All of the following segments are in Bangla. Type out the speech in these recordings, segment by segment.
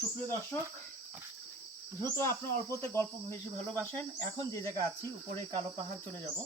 সুপ্রিয় দর্শক, যেহেতু আপনার অল্পতে গল্প বেশি ভালোবাসেন, এখন যে জায়গা আছি উপরে কালো পাহাড় চলে যাব।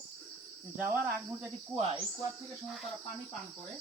যাওয়ার আগ মুহূর্তে একটি কুয়া, এই কুয়ার থেকে সময় তারা পানি পান করে।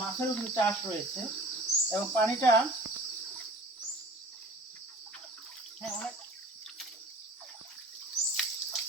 মাছেরও কিন্তু চাষ রয়েছে এবং পানিটা অনেক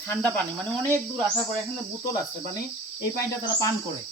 ঠান্ডা পানি, মানে অনেক দূর আসার পরে এখানে বোতল আছে, মানে এই পানিটা তারা পান করে।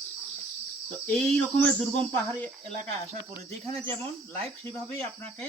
তো এই রকমের দুর্গম পাহাড়ি এলাকায় আসার পরে যেখানে যেমন লাইফ সেভাবেই আপনাকে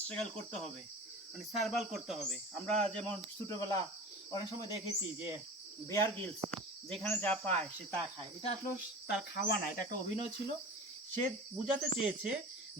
স্ট্রাগল করতে হবে, মানে সার্ভাইভ করতে হবে। আমরা যেমন ছোটোবেলা অনেক সময় দেখেছি যে বেয়ার গিলস যেখানে যা পায় সে তা খায়, এটা আসলে তার খাওয়া না, এটা একটা অভিনয় ছিল। সে বোঝাতে চেয়েছে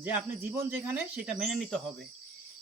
যে আপনি জীবন যেখানে সেটা মেনে নিতে হবে,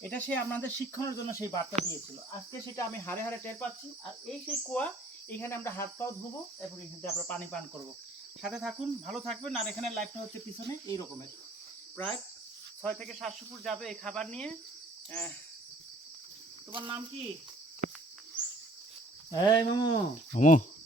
এটা সে আমাদের শিক্ষণের জন্য সেই বার্তা দিয়েছিল। আজকে সেটা আমি হাড়ে হাড়ে টের পাচ্ছি। আর এই সেই কুয়া, এখানে আমরা হাত পাও ধুবো এবং এখান থেকে আমরা পানি পান করবো। সাথে থাকুন, ভালো থাকবেন। আর এখানে লাইফটা হচ্ছে পিছনে এই রকমের, প্রায় 6 থেকে 700 ফুট যাবে এই খাবার নিয়ে। তোমার নাম কি? এই মামু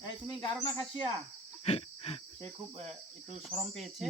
এই তুমি গারো না খাসিয়া? সে খুব একটু শরম পেয়েছে।